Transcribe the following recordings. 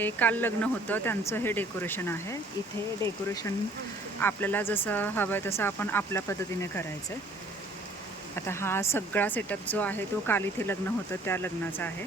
हे काल लग्न होतं त्यांचं हे डेकोरेशन आहे. इथे डेकोरेशन आपल्याला जसं हवं आहे तसं आपण आपल्या पद्धतीने करायचं आहे. आता हा सगळा सेटअप जो आहे तो काल इथे लग्न होतं त्या लग्नाचा आहे.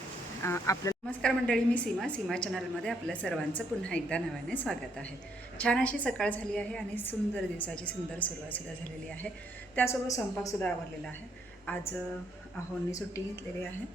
नमस्कार मंडळी, मी सीमा चॅनलमध्ये आपल्या सर्वांचं पुन्हा एकदा नव्याने स्वागत आहे. छान अशी सकाळ झाली आहे आणि सुंदर दिवसाची सुंदर सुरुवातसुद्धा झालेली आहे. त्यासोबत स्वयंपाकसुद्धा आवरलेला आहे. आज अहोंनी सुट्टी घेतलेली आहे,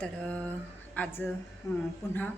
तर आज पुन्हा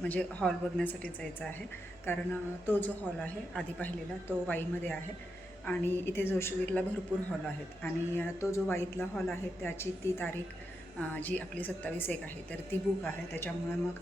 म्हणजे हॉल बघण्यासाठी जायचं आहे. कारण तो जो हॉल आहे आधी पाहिलेला तो वाईमध्ये आहे आणि इथे जोशीवीरला भरपूर हॉल आहेत आणि तो जो वाईतला हॉल आहे त्याची ती तारीख जी आपली 27/1 आहे तर ती बुक आहे. त्याच्यामुळे मग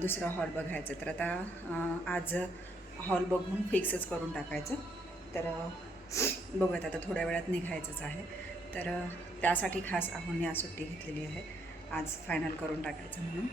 दुसरा हॉल बघायचं. तर आता आज हॉल बघून फिक्सच करून टाकायचं. तर बघूयात, आता थोड्या वेळात निघायचंच आहे. तर त्यासाठी खास आहोंनी आज सुट्टी घेतलेली आहे, आज फायनल करून टाकायचं म्हणून.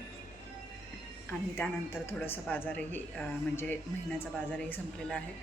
आणि त्यानंतर थोडंसं बाजारही म्हणजे महिन्याचा बाजारही संपलेला आहे,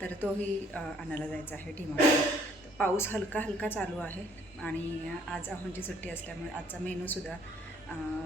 तर तोही आणायला जायचा आहे डीमार्टला. पाऊस हलका हलका चालू आहे आणि आज आहोंची सुट्टी असल्यामुळे आजचा मेनूसुद्धा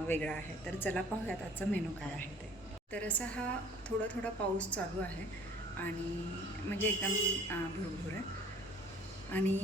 वेगळा आहे. तर चला पाहूयात आजचा मेनू काय आहे ते. तर असा हा थोडा पाऊस चालू आहे आणि म्हणजे एकदम भुरभुर आहे आणि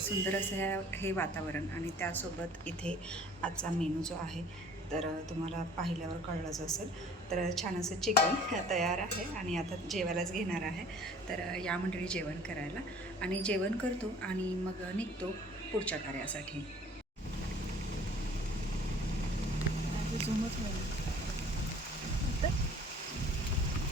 सुंदर असं हे वातावरण आणि त्यासोबत इथे आजचा मेनू जो आहे तर तुम्हाला पाहिल्यावर कळलंच असेल. तर छान असं चिकन तयार आहे आणि आता जेवायलाच घेणार आहे. तर या मंडळी जेवण करायला आणि जेवण करतो आणि मग निघतो पुढच्या कार्यासाठी.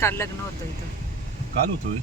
काल लग्न होतं इथं. काल होतोय.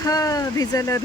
हा, भिजलं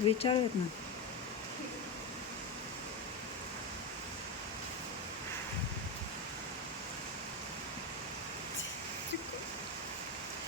विचारूयात ना.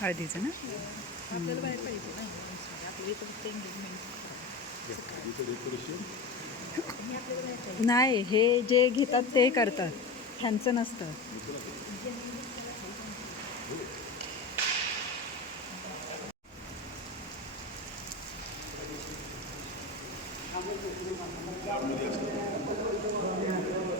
हळदीचं ना आपल्याला बाहेर पाहिजे ना, आपल्या इथं नाही, हे जे घेतात ते करतात, ह्यांचं नसतं.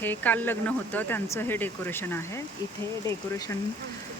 हे काल लग्न होतं त्यांचं हे डेकोरेशन आहे. इथे डेकोरेशन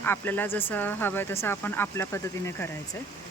आपल्याला जसं हवं आहे तसं आपण आपल्या पद्धतीने करायचं आहे.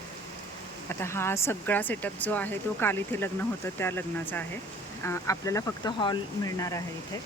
आता हा सगळा सेटअप जो आहे तो काल इथे लग्न होतं त्या लग्नाचा आहे. आपल्याला फक्त हॉल मिळणार आहे इथे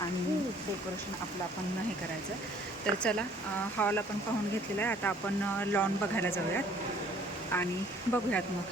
आणि डेकोरेशन आपलं आपण हे करायचं. तर चला, हॉल आपण पाहून घेतलेला आहे. आता आपण लॉन बघायला जाऊयात आणि बघूयात मग.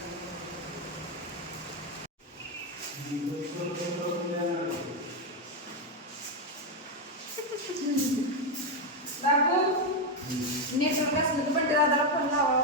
नेटवर्क असलं तर पण दादाला फोन लावा.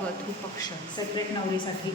वधू पक्ष सेपरेट नवरीसाठी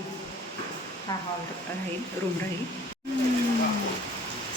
हा हॉल राहील, रूम राहील.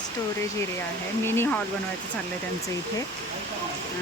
स्टोरेज एरिया आहे, मिनी हॉल बनवायचं चाललं आहे त्यांचं इथे.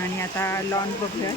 आणि आता लॉन बघूया.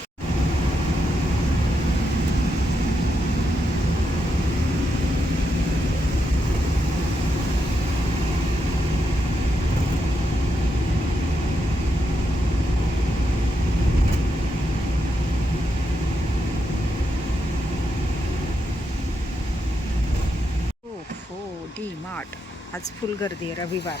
डीमार्ट आज फुल गर्दी आहे, रविवार.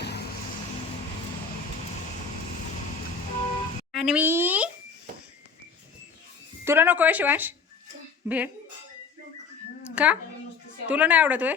अन्वी, तुला नको आहे शिवांश भेळ का? तुला नाही आवडत होय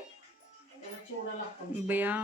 बया?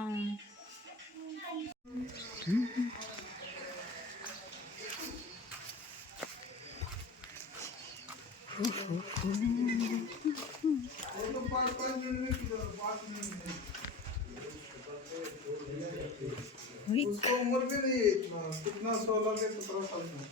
उसको उम्र भी नहीं है इतना, कितना 16 से 17 साल का।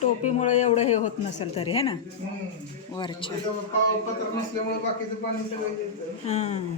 टोपीमुळे एवढं हे होत नसेल तरी है ना वरच्या. पत्र नसल्यामुळे बाकीचं पाणी सगळं येतं. हां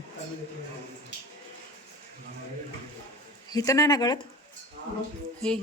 इथं नाही ना गळत हे.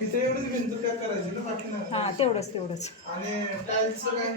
तिथे एवढंच भिंत काय करायची ना बाकी नाही. हां तेवढंच. आणि टाईल्सचं काय?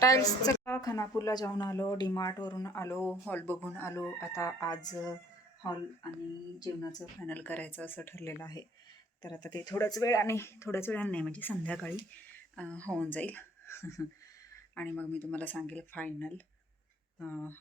टाईल्सचं खानापूरला जाऊन आलो, डीमार्टवरून आलो, हॉल बघून आलो. आता आज हॉल आणि जेवणाचं फायनल करायचं असं ठरलेलं आहे. तर आता ते थोड्याच वेळाने नाही म्हणजे संध्याकाळी होऊन जाईल. आणि मग मी तुम्हाला सांगेल फायनल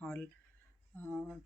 हॉल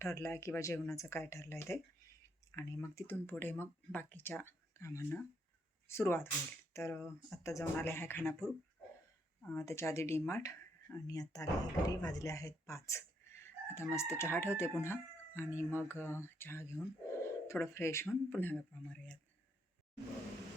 ठरला आहे किंवा जेवणाचं काय ठरलं आहे ते. आणि मग तिथून पुढे मग बाकीच्या कामांना सुरुवात होईल. तर आत्ता जाऊन आले आहे खानापूर, त्याच्या आधी डीमार्ट आणि आत्ता आले आहे घरी. वाजले आहेत 5. आता मस्त चहा ठेवते पुन्हा आणि मग चहा घेऊन थोडं फ्रेश होऊन पुन्हा गप्पा मारूयात.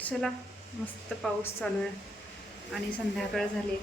चला मस्त पाऊस चालू आहे आणि संध्याकाळ झाली.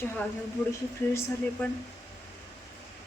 चहा घेऊन थोडीशी फ्रेश झाले पण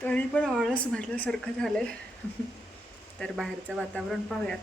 तरी पण आळस भरल्यासारखं झालं आहे. तर बाहेरचं वातावरण पाहूयात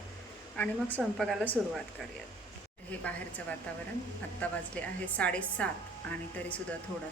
आणि मग स्वयंपाकाला सुरुवात करूयात. हे बाहेरचं वातावरण. आत्ता वाजले आहे 7:30 आणि तरीसुद्धा थोडा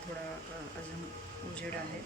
अजून उजेड आहे.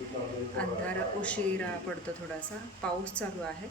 अंधार उशिरा पडतो थोडासा. पाऊस चालू आहे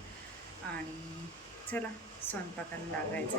आणि चला स्वयंपाकाला लागायचं.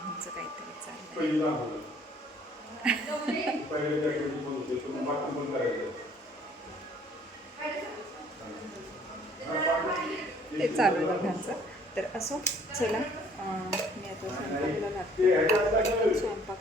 आमचं काहीतरी चाललं ते चालू आहे घरचं. तर असो चला मी आता स्वयंपाकाला लागते. स्वयंपाक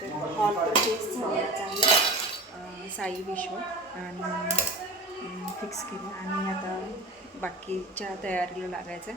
तर हॉल तर तेच झालेलाच आहे. साई विश्व आणि फिक्स केलं आणि आता बाकीच्या तयारीला लागायचं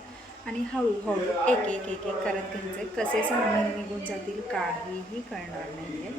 आणि हळूहळू एक करत घ्यायचं. कसे 6 महिने निघून जातील काहीही कळणार नाही आहे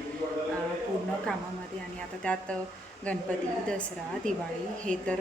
पूर्ण कामामध्ये. आणि आता त्यात गणपती, दसरा, दिवाळी हे तर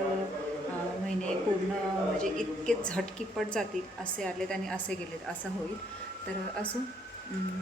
महिने पूर्ण म्हणजे इतके झटकीपट जातील. असे आलेत आणि असे गेलेत असं होईल. तर असो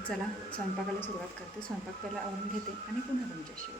चला स्वयंपाकाला सुरुवात करते. स्वयंपाक पहिला आवरून घेते आणि पुन्हा तुमच्याशी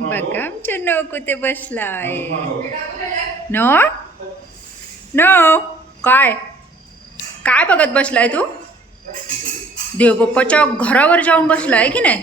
बघा आमच्या नको ते बसलाय. नो नो काय काय बघत बसलाय तू? देवबाप्पाच्या घरावर जाऊन बसलाय की नाही?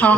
हा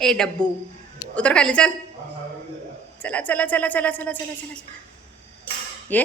ए डब्बू उतर खाली. चला चला चला चला चला चला चला चला ये.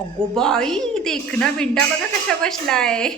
अगो बाई देख ना मिंडा बघा कशा बसलाय.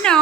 नो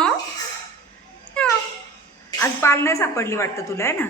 आज पाल नाही सापडली वाटतं तुला, आहे ना?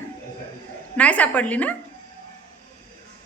नाही सापडली ना?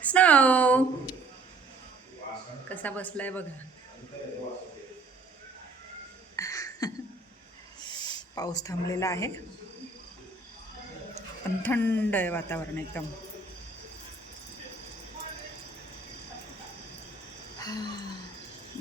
स्नो कसा बसलाय बघा. पाऊस थांबलेला आहे पण थंड आहे वातावरण एकदम.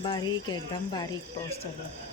बारीक एकदम बारीक पाऊस चालू आहे.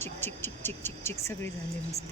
चिक चिक चिक चिक चिक चिक सगळी झाली मस्त.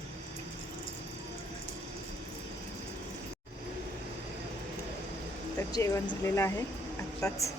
तर जेवण झालेलं आहे आत्ताच.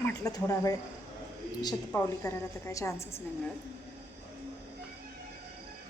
म्हटलं थोडा वेळ शतपावली करायला तर काही चान्सच नाही मिळत.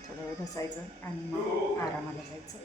थोडा वेळ बसायचं आणि मग आरामाला जायचं.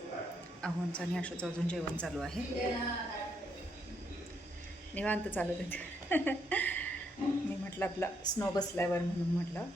अहोंचं आणि आशूचं अजून जेवण चालू आहे. निवांत चालू आहेत. मी म्हटलं आपला स्नो बसल्यावर म्हणून म्हटलं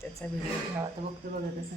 त्याचा व्हिडिओ घ्यावा. तर बघतो बघा तसा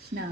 स्नो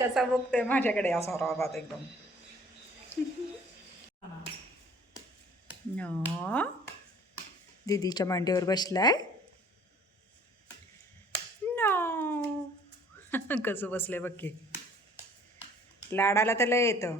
कसा बघतोय माझ्याकडे असा राहत एकदम. नो दीदीच्या मांडीवर बसलाय. नो कसं बसलंय बघ की. लाडाला त्याला येतं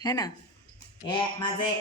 है ना. माझे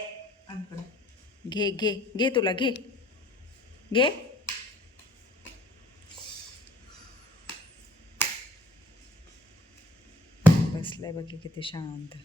घे घे घे तुला घे घे. बसलाय बघ किती शांत.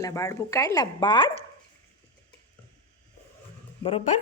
लबाड बुक काय लबाड बरोबर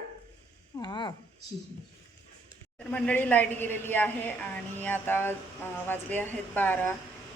हां. तर मंडळी लाईट गेलेली आहे आणि आता वाजले आहेत 12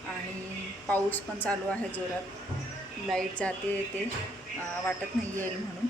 आणि पाऊस पण चालू आहे जोरात. लाईट जाते येते वाटत नाही येईल म्हणून.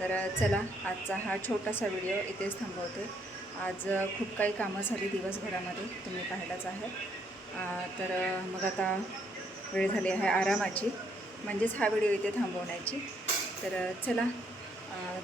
तर चला आजचा हा छोटासा व्हिडिओ इथेच थांबवते. आज खूप काही कामं झाली दिवसभरामध्ये तुम्ही पाहिलाच आहे. तर मग आता वेळ झाली आहे आरामाची म्हणजेच हा व्हिडिओ इथे थांबवण्याची. तर चला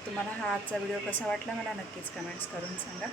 तुम्हाला हा आजचा व्हिडिओ कसा वाटला मला नक्कीच कमेंट्स करून सांगा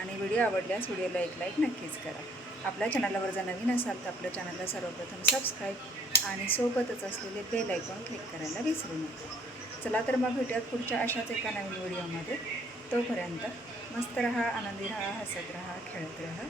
आणि व्हिडिओ आवडल्यास व्हिडिओला एक लाईक नक्कीच करा. आपल्या चॅनलवर जर नवीन असाल तर आपल्या चॅनलला सर्वप्रथम सबस्क्राईब आणि सोबतच असलेले बेल आयकॉन क्लिक करायला विसरू नका. चला तर मग भेटूयात पुढच्या अशाच एका नवीन व्हिडिओमध्ये. तोपर्यंत मस्त रहा, आनंदी रहा, हसत रहा, खेळत रहा,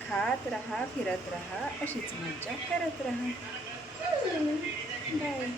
खात रहा, फिरत रहा, अशीच मज्जा करत रहा. बाय.